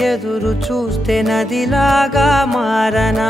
ఎదురు చూస్తే నదిలాగా మారనా,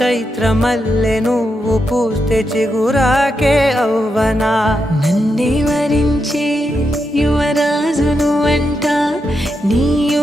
చైత్రమల్లె నువ్వు పూస్తే చిగురాకే అవ్వనా. నన్నే వరించే యువరాజును అంట నీ